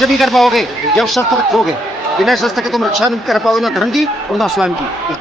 कुछ नहीं कर पाओगे जब शस्त्र रखोगे। बिना शस्त्र के तुम रक्षा नहीं कर पाओगे, ना धर्म की और ना इस्लाम की। इस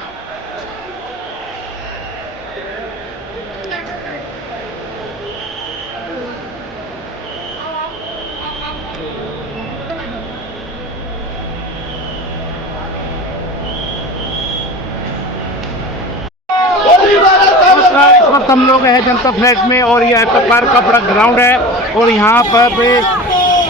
वक्त हम लोग हैं जनता फ्लैट में और यह पार्क का बड़ा ग्राउंड है और यहाँ पर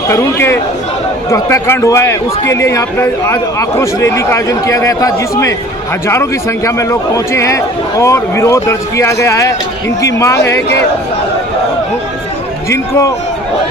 तरुण के जो हत्याकांड हुआ है उसके लिए यहाँ पर आज आक्रोश रैली का आयोजन किया गया था, जिसमें हजारों की संख्या में लोग पहुँचे हैं और विरोध दर्ज किया गया है। इनकी मांग है कि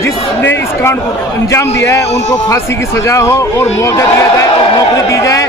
जिसने इस कांड को अंजाम दिया है उनको फांसी की सजा हो और मुआवजा दिया जाए और नौकरी दी जाए।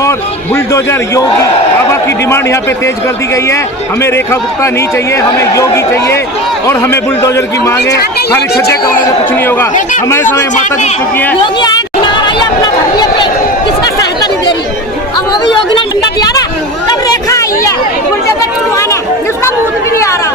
और बुलडोजर योगी बाबा की डिमांड यहाँ पे तेज कर दी गई है। हमें रेखा गुप्ता नहीं चाहिए, हमें योगी चाहिए और हमें बुलडोजर की मांग है। खाली छज्जे करने से कुछ नहीं होगा। हमारे समय माता जुट चुकी है। किसका सहायता नहीं दे रही, अब वो भी योगी ने डंडा दिया ना, तब रेखा आई है बुलडोजर छुड़वाने, जिसका मुंह भी नहीं आ रहा।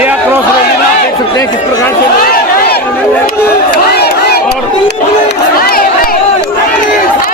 ये आक्रोश रैली में आप देख सकते हैं किस प्रकार से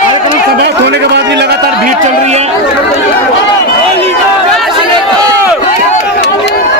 कार्यक्रम समाप्त होने के बाद भी लगातार भीड़ चल रही है।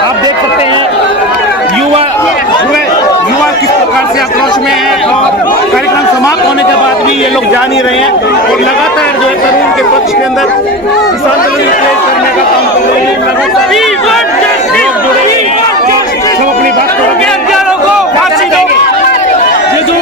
आप देख सकते हैं युवा किस प्रकार से आक्रोश में है और कार्यक्रम समाप्त होने के बाद भी ये लोग जा नहीं रहे हैं और लगातार जो है तरुण के पक्ष के अंदर किसान आंदोलन करने का काम कर रहे हैं। लगातार लोग जुड़े हैं, सब अपनी बात को फांसी देंगे। ये जो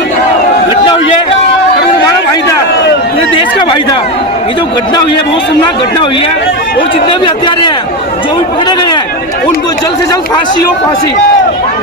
घटना हुई है तरुण हमारा भाई था, ये देश का भाई था। ये जो घटना हुई है बहुत शर्मनाक घटना हुई है और जितने भी हत्यारे हैं जो भी पकड़े गए हैं उनको जल्द से जल्द फांसी हो। फांसी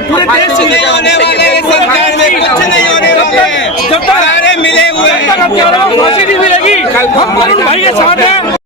पूरे देश से नहीं होने वाले, सरकार में कुछ नहीं होने वाले। जब तक मिले हुए हत्यारों को फांसी नहीं मिलेगी, हम तरुण भाई के साथ हैं।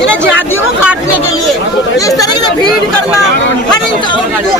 इन्हें जिहादियों को काटने के लिए इस तरीके से भीड़ करना,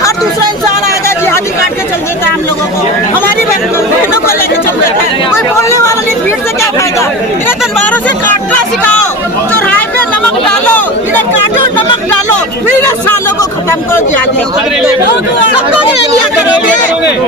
हर दूसरा इंसान आएगा जिहादी काट के चल देता है हम लोगों को, हमारी बहनों को लेके चल देता है। कोई बोलने वाला नहीं, भीड़ से क्या फायदा। इन्हें तलवारों से काटना सिखाओ, चौराहे पे नमक डालो, इन्हें काटो नमक डालो, फिर सालों को खत्म करो जिहादियों को। कब तक इन्हें लिया करोगे,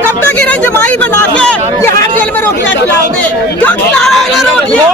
कब तक इन्हें जमाई बना के तिहाड़ जेल में रोटियां खिलाओगे? क्यों खिला रहे हैं रोटियां?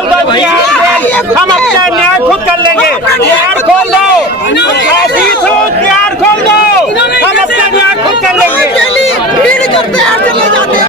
हम अपना न्याय खुद कर लेंगे। तिहाड़ खोल दो, तिहाड़ खोल दो, हम अपना न्याय खुद कर लेंगे। भीड़ करते हैं, चले जाते हैं।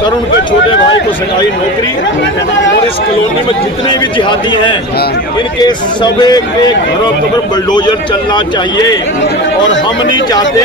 तरुण के छोटे भाई को सरकारी नौकरी और इस कॉलोनी में जितने भी जिहादी हैं इनके सभी के घरों पर बुलडोजर चलना चाहिए। और हम नहीं चाहते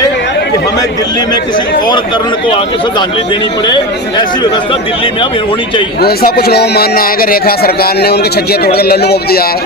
कि हमें दिल्ली में किसी और तरुण को आके श्रद्धांजलि देनी पड़े। ऐसी व्यवस्था दिल्ली में अब होनी चाहिए। ऐसा कुछ लोगों मानना है कि रेखा सरकार ने उनके छज्जे तोड़ के लल्लू को दिया है।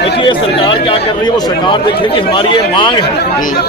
देखिए सरकार क्या कर रही है, वो सरकार देखे कि हमारी ये मांग है।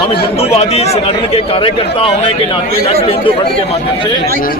हम हिंदूवादी संगठन के कार्यकर्ता होने के नाते हिंदू फ्रंट के माध्यम से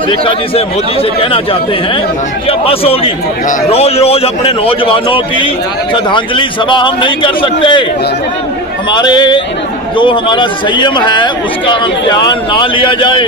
रेखा जी से, मोदी से कहना चाहते हैं कि अब बस होगी। रोज रोज अपने नौजवानों की श्रद्धांजलि सभा हम नहीं कर सकते। हमारा संयम है उसका हम ध्यान ना लिया जाए।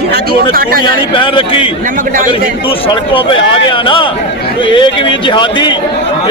हिंदुओं ने चूड़ियां नहीं पहन रखी, अगर हिंदू सड़कों पे आ गया ना तो एक भी जिहादी,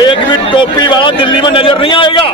एक भी टोपी वाला दिल्ली में नजर नहीं आएगा।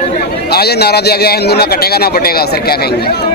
आज नारा दिया गया हिंदू ना कटेगा ना पटेगा, सर क्या कहेंगे?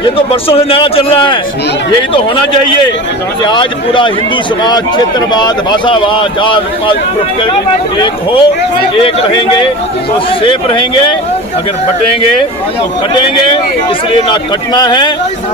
ये तो बरसों से नया चल रहा है, यही तो होना चाहिए कि आज पूरा हिंदू समाज क्षेत्रवाद, भाषावाद, जात एक हो, एक रहेंगे तो सेफ रहेंगे। अगर बटेंगे तो कटेंगे, इसलिए ना कटना है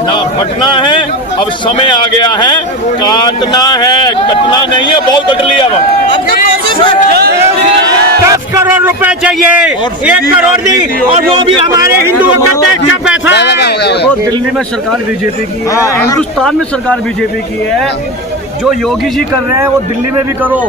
ना फटना है। अब समय आ गया है, काटना है, कटना नहीं है। बहुत कट लिया अब 10 करोड़ रुपए चाहिए, 1 करोड़ नहीं, और वो भी हमारे हिंदुओं का टैक्स का पैसा है। वो दिल्ली में सरकार बीजेपी की है, हिंदुस्तान में सरकार बीजेपी की है। जो योगी जी कर रहे हैं वो दिल्ली में भी करो।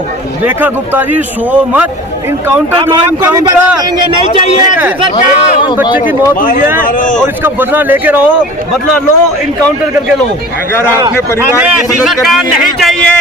रेखा गुप्ता जी सो मत, इनकाउंटर नहीं चाहिए सरकार। बच्चे की मौत हुई है और इसका बदला लेके रहो, बदला लो, इनकाउंटर करके लो। अगर आपने परिवार ऐसी सरकार नहीं चाहिए,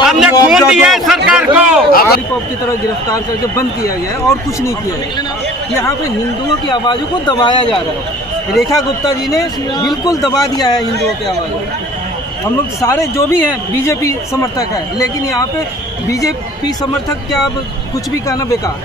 हमने खून दिया है सरकार को। लॉलीपॉप की तरह गिरफ्तार करके बंद किया गया है और कुछ नहीं किया गया। यहाँ पे हिंदुओं की आवाज़ों को दबाया जा रहा है। रेखा गुप्ता जी ने बिल्कुल दबा दिया है हिंदुओं की आवाज़। हम लोग सारे जो भी हैं बीजेपी समर्थक हैं, लेकिन यहाँ पे बीजेपी समर्थक क्या अब कुछ भी कहना बेकार,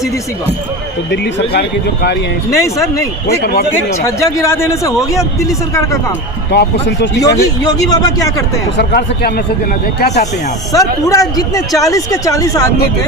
सीधी सी बात। तो दिल्ली सरकार के जो कार्य हैं नहीं सर नहीं, कोई प्रभावित नहीं एक हो रहा। छज्जा गिरा देने से हो गया दिल्ली सरकार का काम। तो आपको संतुष्टि योगी बाबा क्या करते तो हैं सरकार से क्या मैसेज देना चाहिए, क्या चाहते हैं आप? सर? पूरा जितने 40 के 40 आदमी थे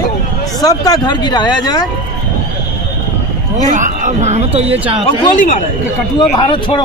सबका घर गिराया जाए हम तो ये चाहते और हैं गोली मारा है। कि कठुआ भारत छोड़ो,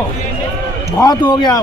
बहुत हो गया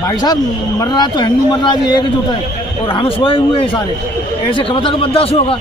भाई साहब। मर रहा तो हिंदू मर रहा जी एकजुट है और हम सोए हुए हैं सारे, ऐसे कब तक बर्दाश्त होगा?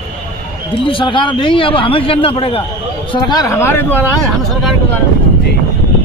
दिल्ली सरकार नहीं है, अब हमें करना पड़ेगा। सरकार हमारे द्वारा है, हम सरकार के द्वारा जी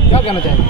क्या कहना चाहिए?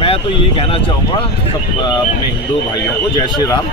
मैं तो ये कहना चाहूँगा सब अपने हिंदू भाइयों को जय श्री राम।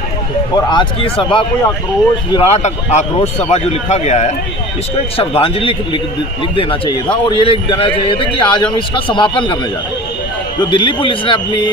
और आज की सभा को आक्रोश विराट आक्रोश सभा जो लिखा गया है, इसको एक श्रद्धांजलि लिख देना चाहिए था और ये लिख देना चाहिए था कि आज हम इसका समापन करने जा रहे हैं। जो दिल्ली पुलिस ने अपनी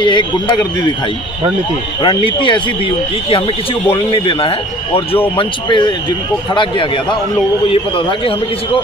एक गुंडागर्दी दिखाई, रणनीति ऐसी थी उनकी कि हमें किसी को बोलने नहीं देना है। और जो मंच पे जिनको खड़ा किया गया था उन लोगों को ये पता था कि हमें किसी को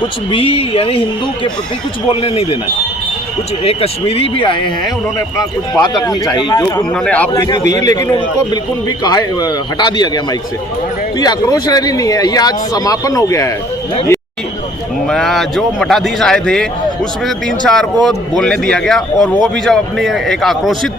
कुछ भी यानी हिंदू के प्रति कुछ बोलने नहीं देना है। कुछ एक कश्मीरी भी आए हैं, उन्होंने अपना कुछ बात रखनी चाहिए जो उन्होंने आप की दी, लेकिन उनको बिल्कुल भी हटा दिया गया माइक से। तो ये आक्रोश रैली नहीं है, ये आज समापन हो गया है। जो मठाधीश आए थे उसमें से 3-4 को बोलने दिया गया और वो भी जब अपनी एक आक्रोशित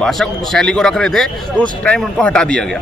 भाषा शैली को रख रहे थे तो उस टाइम उनको हटा दिया गया।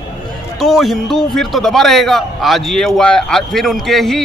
तो हिंदू फिर तो दबा रहेगा। आज ये हुआ है, आज फिर उनके ही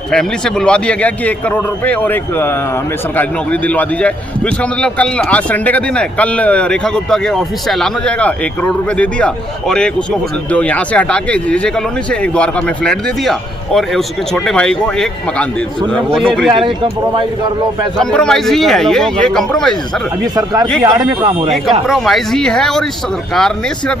फैमिली से बुलवा दिया गया कि 1 करोड़ रुपए और एक हमें सरकारी नौकरी दिलवा दी जाए। तो इसका मतलब कल, आज संडे का दिन है, कल रेखा गुप्ता के ऑफिस से ऐलान हो जाएगा 1 करोड़ रुपए दे दिया और एक उसको जो यहाँ से हटा के जे कॉलोनी से एक द्वारका में फ्लैट दे दिया और उसके छोटे भाई को एक मकान दे दिया, वो नौकरी दे दी। कंप्रोमाइज कर लो, पैसा कंप्रोमाइज ही है ये कंप्रोमाइज है सर। अब ये सरकार की आड़ में काम हो रहा है, कंप्रोमाइज ही है और इस सरकार ने सिर्फ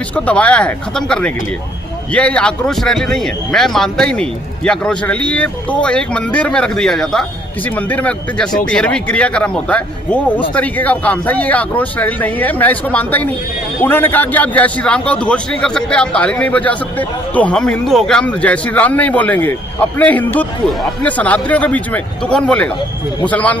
इसको दबाया है खत्म करने के लिए। ये आक्रोश रैली नहीं है, मैं मानता ही नहीं ये आक्रोश रैली। ये तो एक मंदिर में रख दिया जाता, किसी मंदिर में रखते जैसे 13वीं क्रियाक्रम होता है, वो उस तरीके का काम था। ये आक्रोश रैली नहीं है, मैं इसको मानता ही नहीं। उन्होंने कहा कि आप जय श्री राम का उद्घोष नहीं कर सकते, आप ताली नहीं बजा सकते, तो हम हिंदू होकर हम जय श्री राम नहीं बोलेंगे अपने हिंदुत्व अपने सनातनियों के बीच में, तो कौन बोलेगा? मुसलमान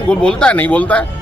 बोलता है? नहीं बोलता है।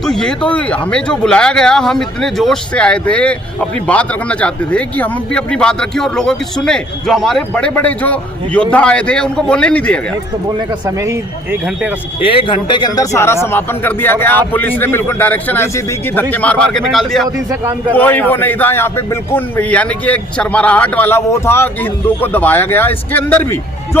तो ये तो हमें जो बुलाया गया, हम इतने जोश से आए थे, अपनी बात रखना चाहते थे कि हम भी अपनी बात रखें और लोगों की सुने। जो हमारे बड़े बड़े जो योद्धा आए थे उनको बोलने नहीं दिया गया। एक तो बोलने का समय ही 1 घंटे का, 1 घंटे के अंदर सारा समापन कर दिया गया। पुलिस ने बिल्कुल डायरेक्शन ऐसी दी कि धक्के मार मार के निकाल दिया। कोई वो नहीं था यहाँ पे, बिल्कुल यानी कि एक शर्मराहट वाला वो था कि हिंदू को दबाया गया। इसके अंदर भी जो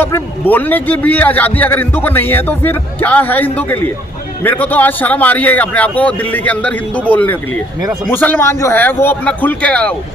अपने बोलने की भी आज़ादी अगर हिंदू को नहीं है तो फिर क्या है हिंदू के लिए? मेरे को तो आज शर्म आ रही है अपने आप को दिल्ली के अंदर हिंदू बोलने के लिए। मुसलमान जो है वो अपना खुल के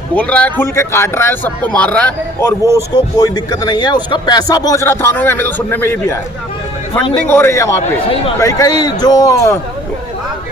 बोल रहा है, खुल के काट रहा है, सबको मार रहा है और वो उसको कोई दिक्कत नहीं है। उसका पैसा पहुंच रहा थानों में, हमें तो सुनने में ये भी आया, फंडिंग हो रही है वहाँ पे। कई जो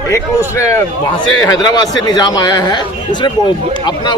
एक उसने वहाँ से हैदराबाद से निजाम आया है, उसने अपना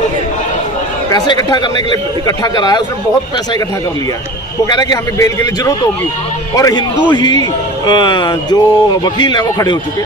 पैसे इकट्ठा करने के लिए इकट्ठा कराया, उसने बहुत पैसा इकट्ठा कर लिया है। वो कह रहा है कि हमें बेल के लिए जरूरत होगी और हिंदू ही जो वकील है वो खड़े हो चुके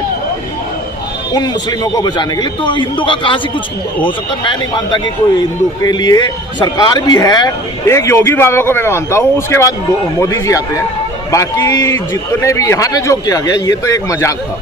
उन मुस्लिमों को बचाने के लिए। तो हिंदू का कहाँ से कुछ हो सकता है? मैं नहीं मानता कि कोई हिंदू के लिए सरकार भी है। एक योगी बाबा को मैं मानता हूँ, उसके बाद मोदी जी आते हैं। बाकी जितने भी यहाँ पे जो किया गया ये तो एक मजाक था।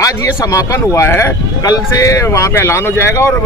आज ये समापन हुआ है, कल से वहाँ पे ऐलान हो जाएगा और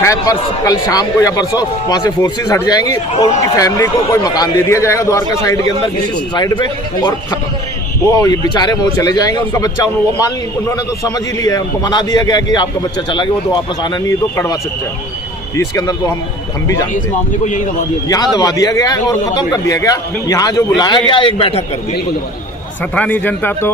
शायद कल शाम को या परसों वहाँ से फोर्सेस हट जाएंगी और उनकी फैमिली को कोई मकान दे दिया जाएगा द्वारका साइड के अंदर किसी साइड पे और खत्म। वो ये बेचारे वो चले जाएंगे, उनका बच्चा उन्होंने तो समझ ही लिया है, उनको मना दिया गया कि आपका बच्चा चला गया, वो तो वापस आना नहीं है, तो कड़वा सच्चा है। इसके अंदर तो हम भी जानते हैं, इस मामले को यही दबा दिया, यहाँ दबा दिया गया है और खत्म कर दिया गया। यहाँ जो बुलाया गया एक बैठक कर दी। स्थानीय जनता तो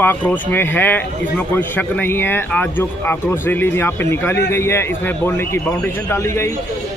आक्रोश में है, इसमें कोई शक नहीं है। आज जो आक्रोश रैली यहाँ पे निकाली गई है, इसमें बोलने की बाउंडेशन डाली गई,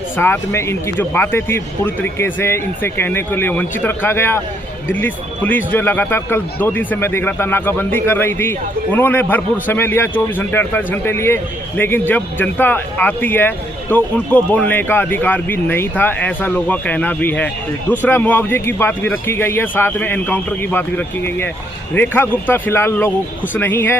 साथ में इनकी जो बातें थी पूरी तरीके से इनसे कहने के लिए वंचित रखा गया। दिल्ली पुलिस जो लगातार कल 2 दिन से मैं देख रहा था नाकाबंदी कर रही थी, उन्होंने भरपूर समय लिया, 24 घंटे 48 घंटे लिए, लेकिन जब जनता आती है तो उनको बोलने का अधिकार भी नहीं था, ऐसा लोगों का कहना भी है। दूसरा, मुआवजे की बात भी रखी गई है, साथ में एनकाउंटर की बात भी रखी गई है। रेखा गुप्ता फिलहाल लोग खुश नहीं है,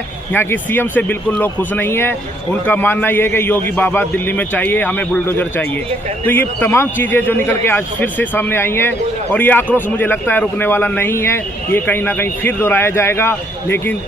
यहाँ की सीएम से बिल्कुल लोग खुश नहीं है। उनका मानना यह है कि योगी बाबा दिल्ली में चाहिए, हमें बुलडोजर चाहिए। तो ये तमाम चीज़ें जो निकल के आज फिर से सामने आई हैं और ये आक्रोश मुझे लगता है रुकने वाला नहीं है, ये कहीं ना कहीं फिर दोहराया जाएगा। लेकिन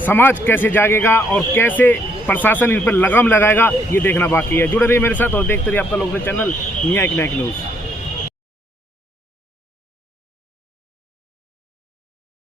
समाज कैसे जागेगा और कैसे प्रशासन इन पर लगाम लगाएगा, ये देखना बाकी है। जुड़े रहिए मेरे साथ और देखते रहिए आपका लोकल चैनल मियां एक नैक न्यूज़।